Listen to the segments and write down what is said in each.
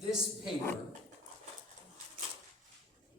This paper,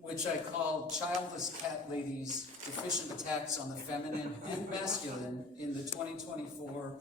which I call Childless Cat Ladies, Deficient Attacks on the Feminine and Masculine in the 2024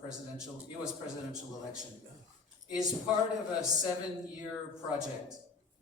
U.S. presidential election, is part of a 7-year project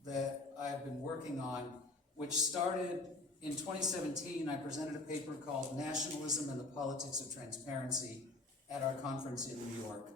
that I've been working on, which started in 2017. I presented a paper called Nationalism and the Politics of Transparency at our conference in New York.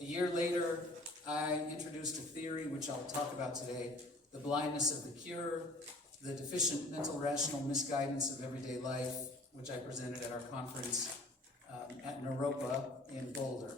A year later, I introduced a theory, which I'll talk about today, the blindness of the cure, the deficient mental-rational misguidance of everyday life, which I presented at our conference at Naropa in Boulder.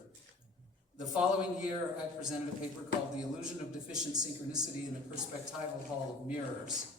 The following year, I presented a paper called The Illusion of Deficient Synchronicity in the Perspectival Hall of Mirrors,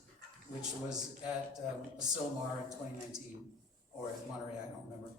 which was at Silmar in 2019, or at Monterey, I don't remember.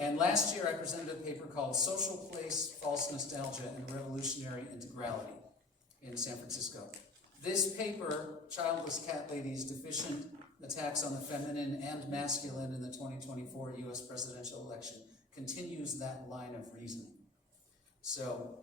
And last year, I presented a paper called Social Place, False Nostalgia, and Revolutionary Integrality in San Francisco. This paper, Childless Cat Ladies, Deficient Attacks on the Feminine and Masculine in the 2024 U.S. presidential election, continues that line of reasoning. So,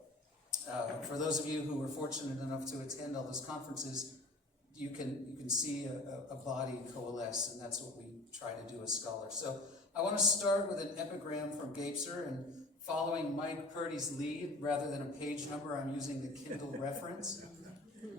for those of you who were fortunate enough to attend all those conferences, you can see a body coalesce, and that's what we try to do as scholars. So, I want to start with an epigram from Gebser, and following Mike Purdy's lead, rather than a page number, I'm using the Kindle reference.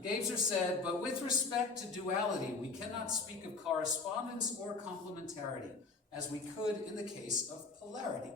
Gebser said, "But with respect to duality, we cannot speak of correspondence or complementarity, as we could in the case of polarity.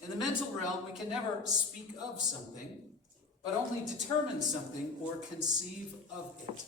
In the mental realm, we can never speak of something, but only determine something or conceive of it.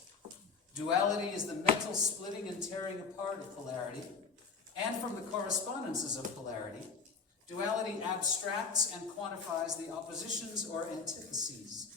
Duality is the mental splitting and tearing apart of polarity, and from the correspondences of polarity, duality abstracts and quantifies the oppositions or antitheses.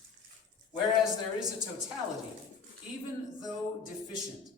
Whereas there is a totality, even though deficient,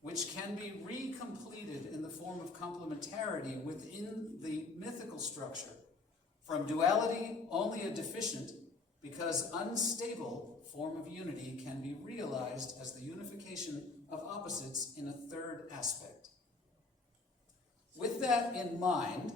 which can be recompleted in the form of complementarity within the mythical structure. From duality, only a deficient, because unstable, form of unity can be realized as the unification of opposites in a third aspect." With that in mind,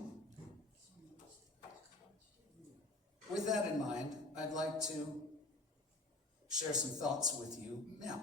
I'd like to share some thoughts with you now.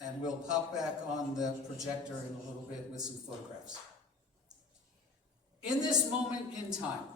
And we'll pop back on the projector in a little bit with some photographs. In this moment in time,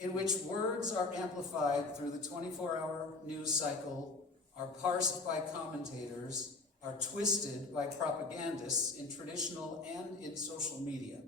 in which words are amplified through the 24-hour news cycle, are parsed by commentators, are twisted by propagandists in traditional and in social media,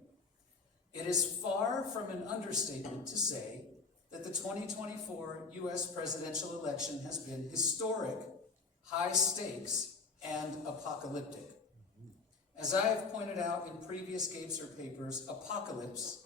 it is far from an understatement to say that the 2024 U.S. presidential election has been historic, high stakes, and apocalyptic. As I have pointed out in previous Gebser papers, apocalypse,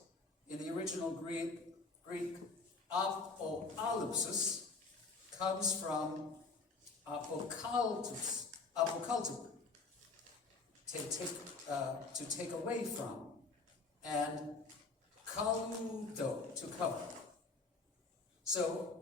in the original Greek apokalypsis, comes from apokaltos, to take away from, and kaludo, to cover. So,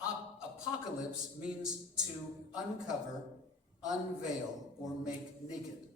apocalypse means to uncover, unveil, or make naked.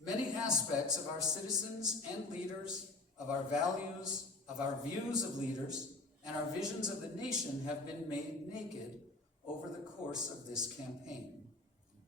Many aspects of our citizens and leaders, of our values, of our views of leaders, and our visions of the nation have been made naked over the course of this campaign.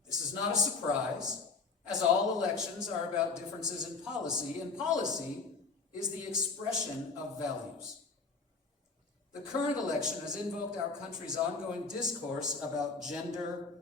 This is not a surprise, as all elections are about differences in policy, and policy is the expression of values. The current election has invoked our country's ongoing discourse about gender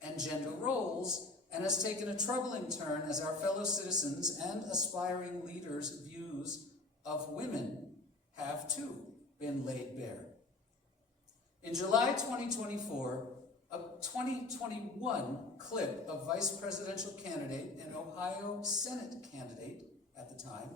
and gender roles, and has taken a troubling turn as our fellow citizens and aspiring leaders' views of women have too been laid bare. In July 2024, a 2021 clip of vice presidential candidate and Ohio Senate candidate at the time,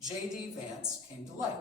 J.D. Vance, came to light.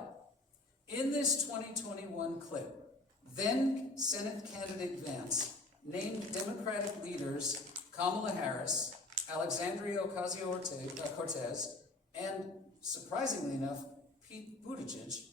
In this 2021 clip, then Senate candidate Vance named Democratic leaders Kamala Harris, Alexandria Ocasio-Cortez, and, surprisingly enough, Pete Buttigieg,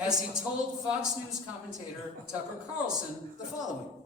as he told Fox News commentator Tucker Carlson the following: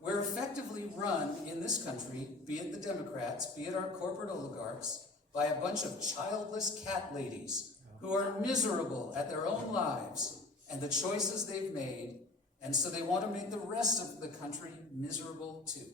"We're effectively run in this country, be it the Democrats, be it our corporate oligarchs, by a bunch of childless cat ladies who are miserable at their own lives and the choices they've made, And so they want to make the rest of the country miserable too.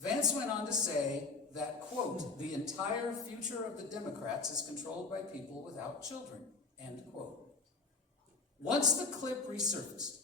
Vance went on to say that, quote, the entire future of the Democrats is controlled by people without children, end quote. Once the clip resurfaced,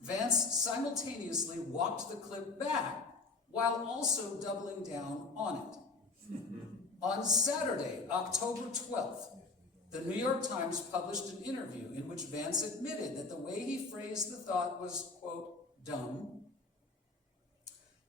Vance simultaneously walked the clip back while also doubling down on it. On Saturday, October 12th, the New York Times published an interview in which Vance admitted that the way he phrased the thought was, quote, dumb,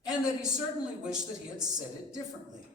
and that he certainly wished that he had said it differently.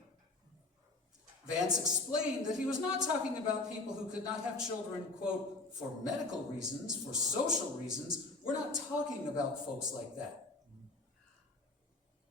Vance explained that he was not talking about people who could not have children, quote, for medical reasons, for social reasons. We're not talking about folks like that.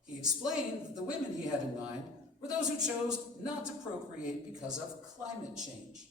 He explained that the women he had in mind were those who chose not to procreate because of climate change.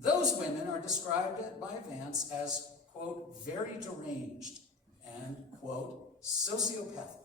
Those women are described by Vance as, quote, very deranged and, quote, sociopathic.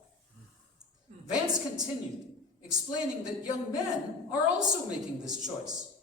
Vance continued, explaining that young men are also making this choice.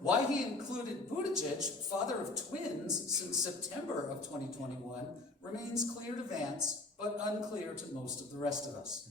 Why he included Buttigieg, father of twins, since September of 2021 remains clear to Vance, but unclear to most of the rest of us.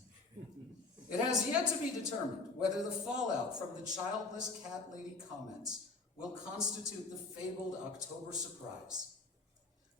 It has yet to be determined whether the fallout from the childless cat lady comments will constitute the fabled October surprise.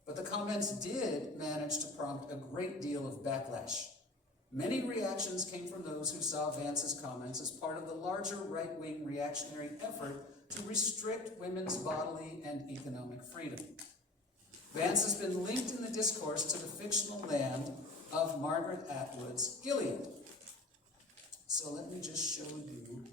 But the comments did manage to prompt a great deal of backlash. Many reactions came from those who saw Vance's comments as part of the larger right-wing reactionary effort to restrict women's bodily and economic freedom. Vance has been linked in the discourse to the fictional land of Margaret Atwood's Gilead. So let me just show you,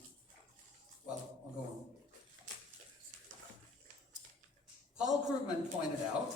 well, I'll go on. Paul Krugman pointed out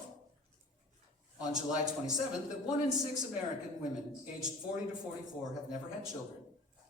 on July 27th that 1 in 6 American women aged 40 to 44 have never had children,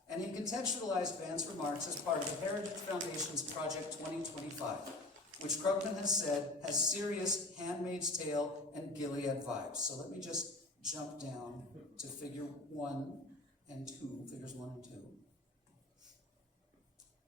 and he contextualized Vance's remarks as part of the Heritage Foundation's Project 2025, which Krugman has said has serious Handmaid's Tale and Gilead vibes. So let me just jump down to figures 1 and 2.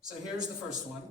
So here's the first one.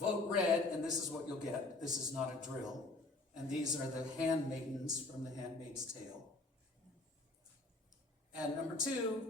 Vote red, and this is what you'll get. This is not a drill. And these are the handmaidens from the Handmaid's Tale. And number 2,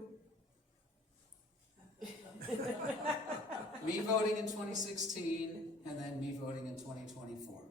me voting in 2016, and then me voting in 2024.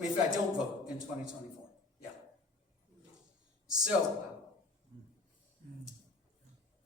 If I don't vote in 2024, yeah. So,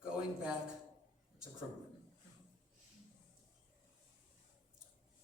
going back to Krugman.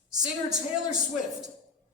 Singer Taylor Swift,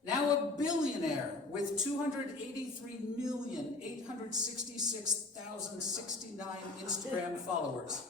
now a billionaire with 283,866,069 Instagram followers.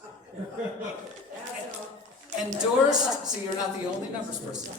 Endorsed, so you're not the only numbers person.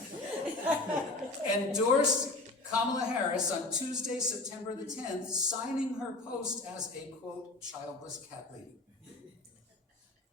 Endorsed Kamala Harris on Tuesday, September the 10th, signing her post as a, quote, childless cat lady.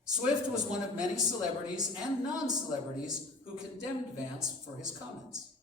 Swift was one of many celebrities and non-celebrities who condemned Vance for his comments.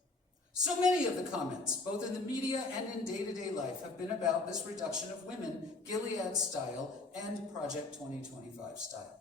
So many of the comments, both in the media and in day-to-day life, have been about this reduction of women, Gilead style and Project 2025 style,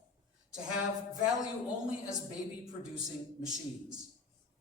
to have value only as baby-producing machines.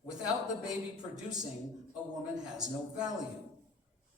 Without the baby producing, a woman has no value.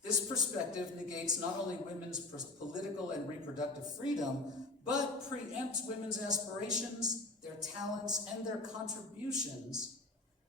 This perspective negates not only women's political and reproductive freedom, but preempts women's aspirations, their talents, and their contributions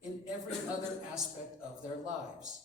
in every other aspect of their lives.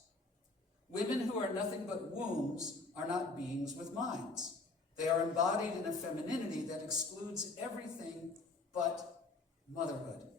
Women who are nothing but wombs are not beings with minds. They are embodied in a femininity that excludes everything but motherhood.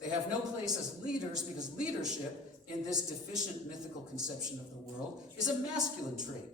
They have no place as leaders because leadership, in this deficient mythical conception of the world, is a masculine trait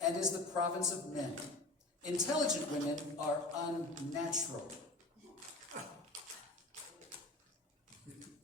and is the province of men. Intelligent women are unnatural.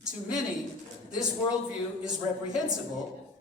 To many, this worldview is reprehensible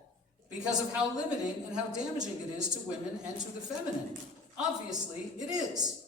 because of how limiting and how damaging it is to women and to the feminine. Obviously, it is.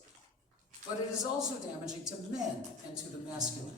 But it is also damaging to men and to the masculine.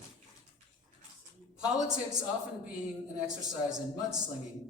Politics often being an exercise in mudslinging,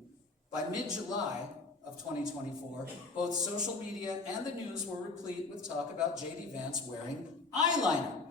by mid-July of 2024, both social media and the news were replete with talk about J.D. Vance wearing eyeliner.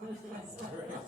That's right.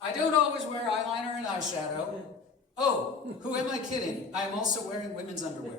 I don't always wear eyeliner and eyeshadow. Oh, who am I kidding? I am also wearing women's underwear.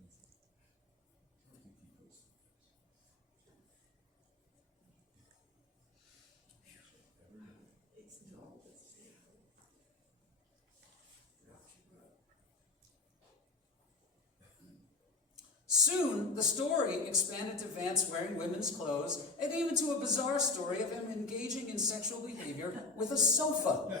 Soon, the story expanded to Vance wearing women's clothes, and even to a bizarre story of him engaging in sexual behavior with a sofa.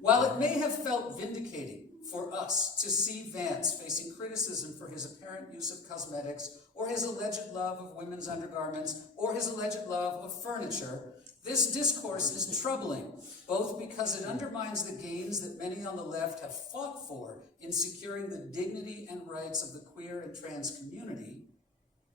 While it may have felt vindicating for us to see Vance facing criticism for his apparent use of cosmetics, or his alleged love of women's undergarments, or his alleged love of furniture, this discourse is troubling, both because it undermines the gains that many on the left have fought for in securing the dignity and rights of the queer and trans community,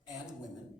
and women,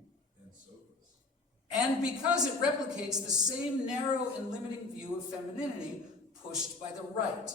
and because it replicates the same narrow and limiting view of femininity pushed by the right.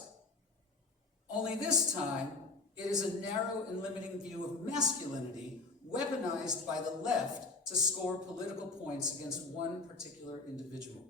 Only this time, it is a narrow and limiting view of masculinity weaponized by the left to score political points against one particular individual.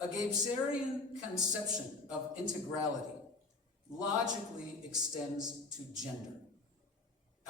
A Gebserian conception of integrality logically extends to gender.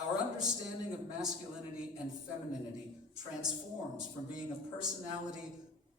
Our understanding of masculinity and femininity transforms from being a personality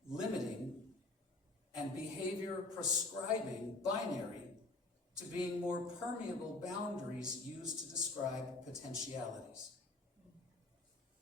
limiting and behavior prescribing binary to being more permeable boundaries used to describe potentialities.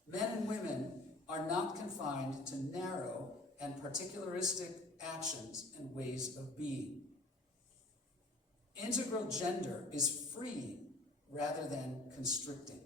Men and women are not confined to narrow and particularistic actions and ways of being. Integral gender is freeing rather than constricting.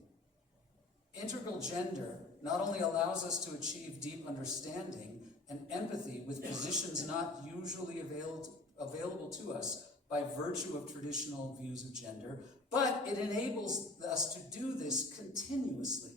Integral gender not only allows us to achieve deep understanding and empathy with positions not usually available to us by virtue of traditional views of gender, but it enables us to do this continuously.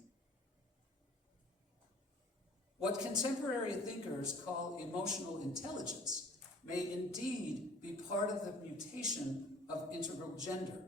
What contemporary thinkers call emotional intelligence may indeed be part of the mutation of integral gender,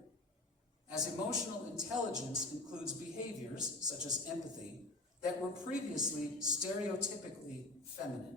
as emotional intelligence includes behaviors, such as empathy, that were previously stereotypically feminine.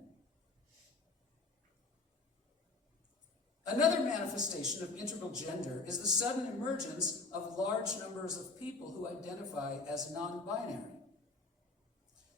Another manifestation of integral gender is the sudden emergence of large numbers of people who identify as non-binary.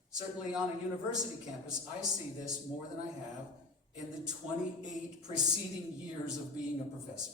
Certainly on a university campus, I see this more than I have in the 28 preceding years of being a professor.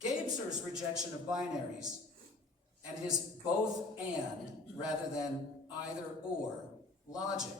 Gebser's rejection of binaries and his both and rather than either or logic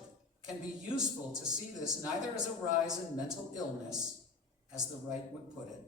can be useful to see this neither as a rise in mental illness, as the right would put it,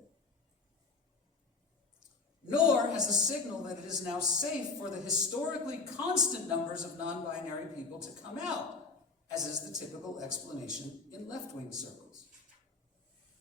nor as a signal that it is now safe for the historically constant numbers of non-binary people to come out, as is the typical explanation in left-wing circles.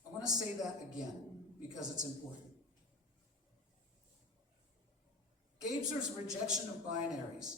I want to say that again because it's important. Gebser's rejection of binaries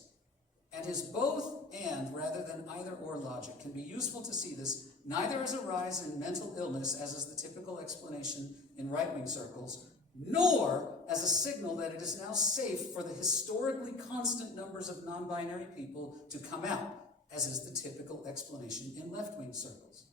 and his both and rather than either or logic can be useful to see this neither as a rise in mental illness, as is the typical explanation in right-wing circles, nor as a signal that it is now safe for the historically constant numbers of non-binary people to come out, as is the typical explanation in left-wing circles.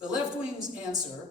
The left-wing's answer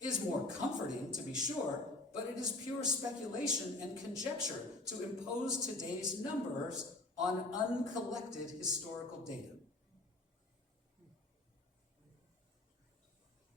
is more comforting, to be sure, but it is pure speculation and conjecture to impose today's numbers on uncollected historical data.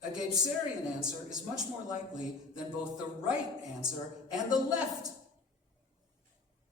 A Gebserian answer is much more likely than both the right answer and the left.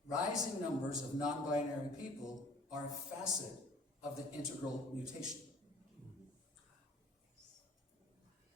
Rising numbers of non-binary people are a facet of the integral mutation.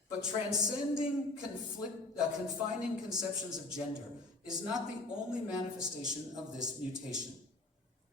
But transcending confining conceptions of gender is not the only manifestation of this mutation.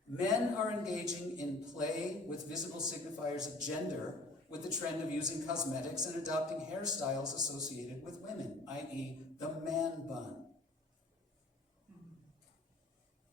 Men are engaging in play with visible signifiers of gender, with the trend of using cosmetics and adopting hairstyles associated with women, i.e. the man bun,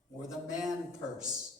or the man purse.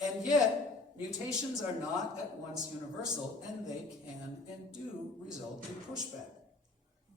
And yet, mutations are not at once universal, and they can and do result in pushback.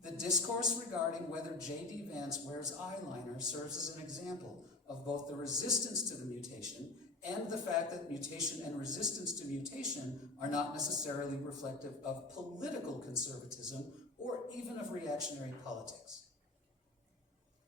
The discourse regarding whether J.D. Vance wears eyeliner serves as an example of both the resistance to the mutation and the fact that mutation and resistance to mutation are not necessarily reflective of political conservatism or even of reactionary politics.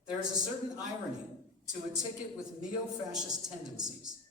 There is a certain irony to a ticket with neo-fascist tendencies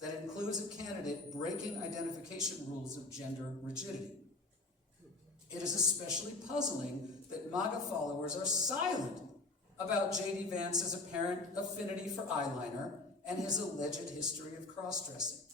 that includes a candidate breaking identification rules of gender rigidity. It is especially puzzling that MAGA followers are silent about J.D. Vance's apparent affinity for eyeliner and his alleged history of cross-dressing.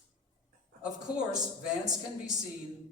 Of course, Vance can be seen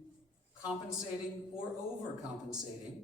compensating or overcompensating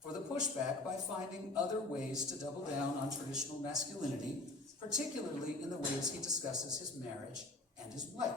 for the pushback by finding other ways to double down on traditional masculinity, particularly in the ways he discusses his marriage and his wife.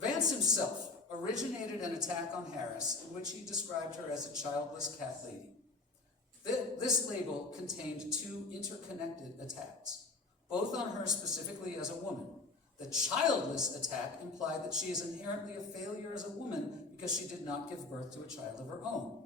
Vance himself originated an attack on Harris in which he described her as a childless cat lady. This label contained two interconnected attacks, both on her specifically as a woman. The childless attack implied that she is inherently a failure as a woman because she did not give birth to a child of her own.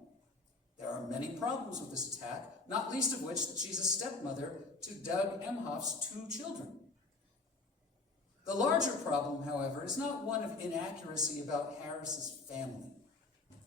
There are many problems with this attack, not least of which that she's a stepmother to Doug Emhoff's 2 children. The larger problem, however, is not one of inaccuracy about Harris's family.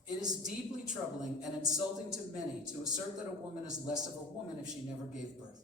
It is deeply troubling and insulting to many to assert that a woman is less of a woman if she never gave birth.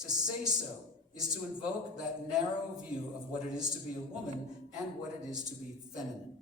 To say so is to invoke that narrow view of what it is to be a woman and what it is to be feminine.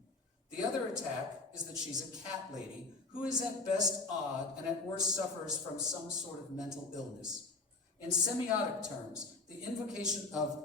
The other attack is that she's a cat lady who is at best odd and at worst suffers from some sort of mental illness. In semiotic terms, the invocation of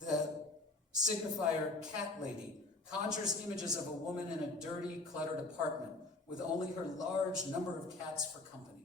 the signifier cat lady conjures images of a woman in a dirty, cluttered apartment with only her large number of cats for company.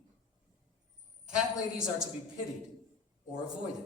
Cat ladies are to be pitied or avoided.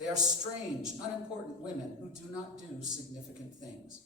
They are strange, unimportant women who do not do significant things.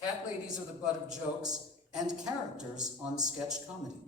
Cat ladies are the butt of jokes and characters on sketch comedy.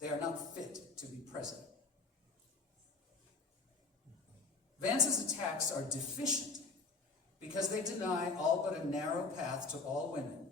They are not fit to be president. Vance's attacks are deficient because they deny all but a narrow path to all women,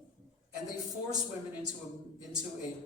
and they force women into a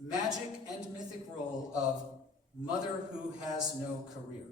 magic and mythic role of mother who has no career.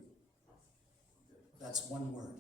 That's one word.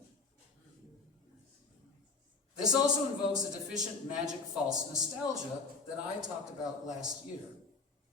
This also invokes a deficient magic false nostalgia that I talked about last year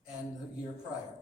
and the year prior,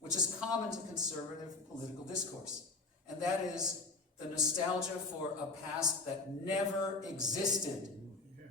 which is common to conservative political discourse. And that is the nostalgia for a past that never existed. Yeah,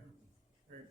right.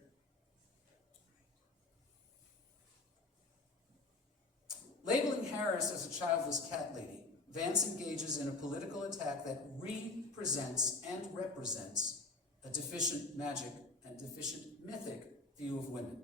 Labeling Harris as a childless cat lady, Vance engages in a political attack that represents and represents a deficient magic and deficient mythic view of women.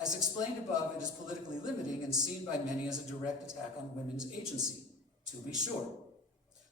As explained above, it is politically limiting and seen by many as a direct attack on women's agency, to be sure.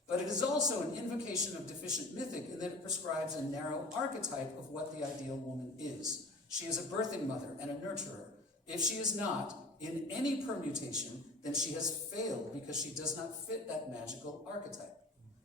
But it is also an invocation of deficient mythic in that it prescribes a narrow archetype of what the ideal woman is. She is a birthing mother and a nurturer. If she is not, in any permutation, then she has failed because she does not fit that magical archetype.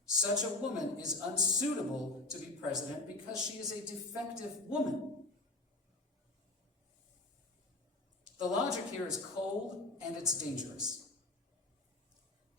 Such a woman is unsuitable to be president because she is a defective woman. The logic here is cold and it's dangerous.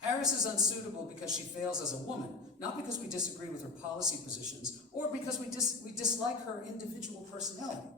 Harris is unsuitable because she fails as a woman, not because we disagree with her policy positions or because we dislike her individual personality.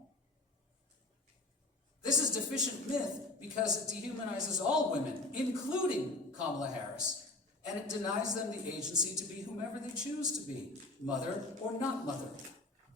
This is deficient myth because it dehumanizes all women, including Kamala Harris, and it denies them the agency to be whomever they choose to be, mother or not mother,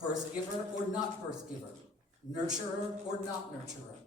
birth giver or not birth giver, nurturer or not nurturer,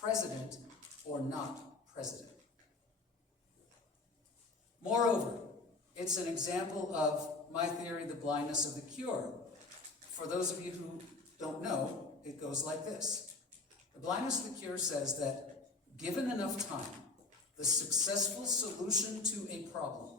president or not president. Moreover, it's an example of my theory, the blindness of the cure. For those of you who don't know, it goes like this. The blindness of the cure says that given enough time, the successful solution to a problem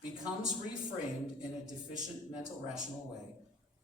becomes reframed in a deficient mental-rational way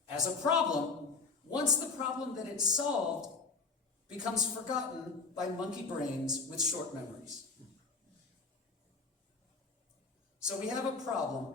as a problem once the problem that it solved becomes forgotten by monkey brains with short memories. So we have a problem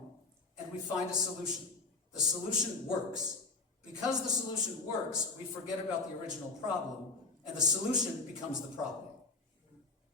and we find a solution. The solution works. Because the solution works, we forget about the original problem and the solution becomes the problem.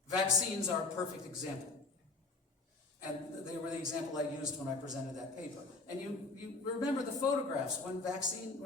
Vaccines are a perfect example. And they were the example I used when I presented that paper. And you remember the photographs when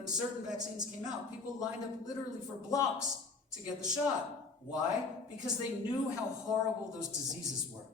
certain vaccines came out, people lined up literally for blocks to get the shot. Why? Because they knew how horrible those diseases were.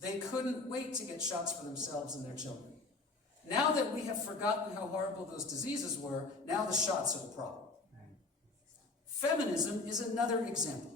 They couldn't wait to get shots for themselves and their children. Now that we have forgotten how horrible those diseases were, now the shots are the problem. Feminism is another example.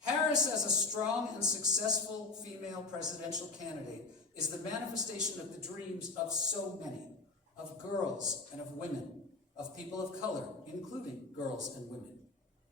Harris, as a strong and successful female presidential candidate, is the manifestation of the dreams of so many, of girls and of women, of people of color, including girls and women,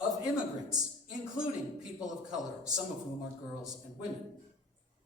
of immigrants, including people of color, some of whom are girls and women,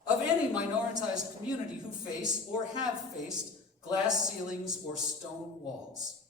of any minoritized community who face or have faced glass ceilings or stone walls.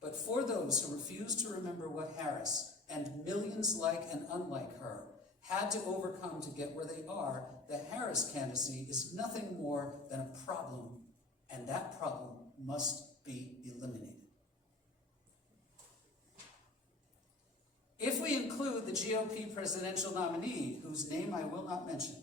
But for those who refuse to remember what Harris and millions like and unlike her had to overcome to get where they are, the Harris candidacy is nothing more than a problem, and that problem must be eliminated. If we include the GOP presidential nominee, whose name I will not mention,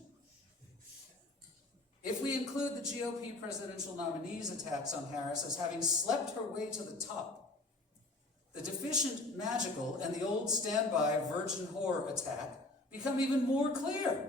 if we include the GOP presidential nominee's attacks on Harris as having slept her way to the top, the deficient magical and the old standby virgin whore attack become even more clear.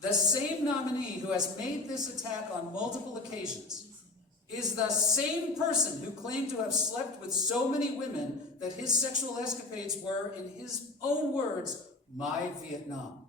The same nominee who has made this attack on multiple occasions is the same person who claimed to have slept with so many women that his sexual escapades were, in his own words, my Vietnam.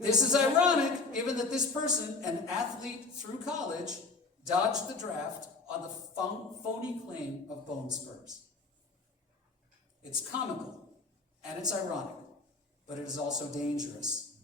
This is ironic, given that this person, an athlete through college, dodged the draft on the phony claim of bone spurs. It's comical, and it's ironic, but it is also dangerous,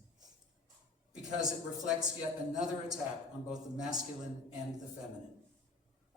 because it reflects yet another attack on both the masculine and the feminine.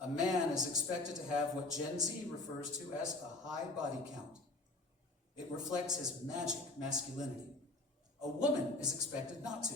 A man is expected to have what Gen Z refers to as a high body count. It reflects his magic masculinity. A woman is expected not to.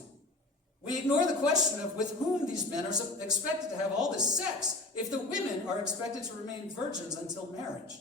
We ignore the question of with whom these men are expected to have all this sex if the women are expected to remain virgins until marriage.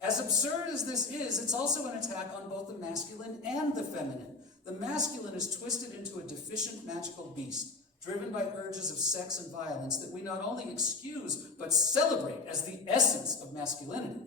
As absurd as this is, it's also an attack on both the masculine and the feminine. The masculine is twisted into a deficient magical beast, driven by urges of sex and violence that we not only excuse, but celebrate as the essence of masculinity.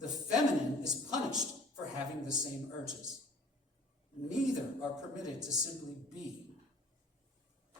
The feminine is punished for having the same urges. Neither are permitted to simply be.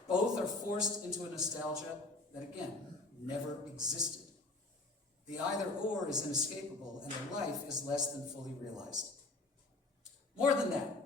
Both are forced into a nostalgia that, again, never existed. The either-or is inescapable, and the life is less than fully realized. More than that,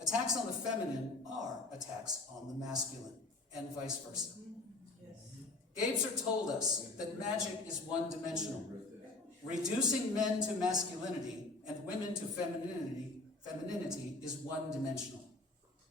attacks on the feminine are attacks on the masculine, and vice versa. Gebser told us that magic is one-dimensional. Reducing men to masculinity and women to femininity is one-dimensional.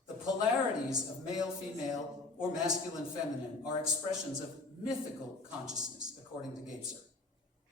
The polarities of male-female or masculine-feminine are expressions of mythical consciousness, according to Gebser.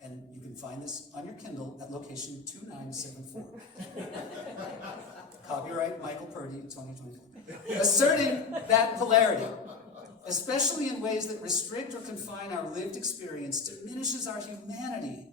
And you can find this on your Kindle at location 2974. Copyright Michael Purdy, 2024. Asserting that polarity, especially in ways that restrict or confine our lived experience, diminishes our humanity,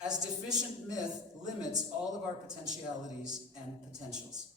as deficient myth limits all of our potentialities and potentials.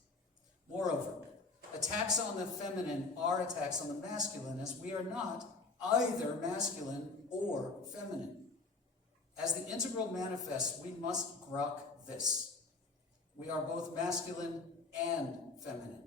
Moreover, attacks on the feminine are attacks on the masculine, as we are not either masculine or feminine. As the integral manifests, we must grok this. We are both masculine and feminine.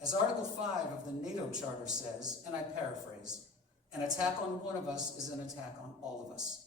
As Article 5 of the NATO Charter says, and I paraphrase, an attack on one of us is an attack on all of us.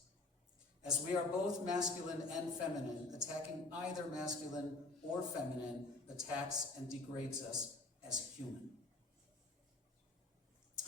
As we are both masculine and feminine, attacking either masculine or feminine attacks and degrades us as human.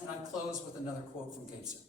And I close with another quote from Gebser.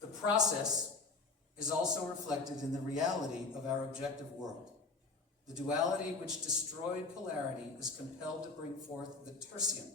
The process is also reflected in the reality of our objective world. The duality which destroyed polarity is compelled to bring forth the tertium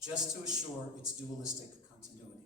just to assure its dualistic continuity.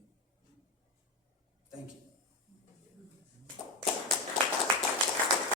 Thank you.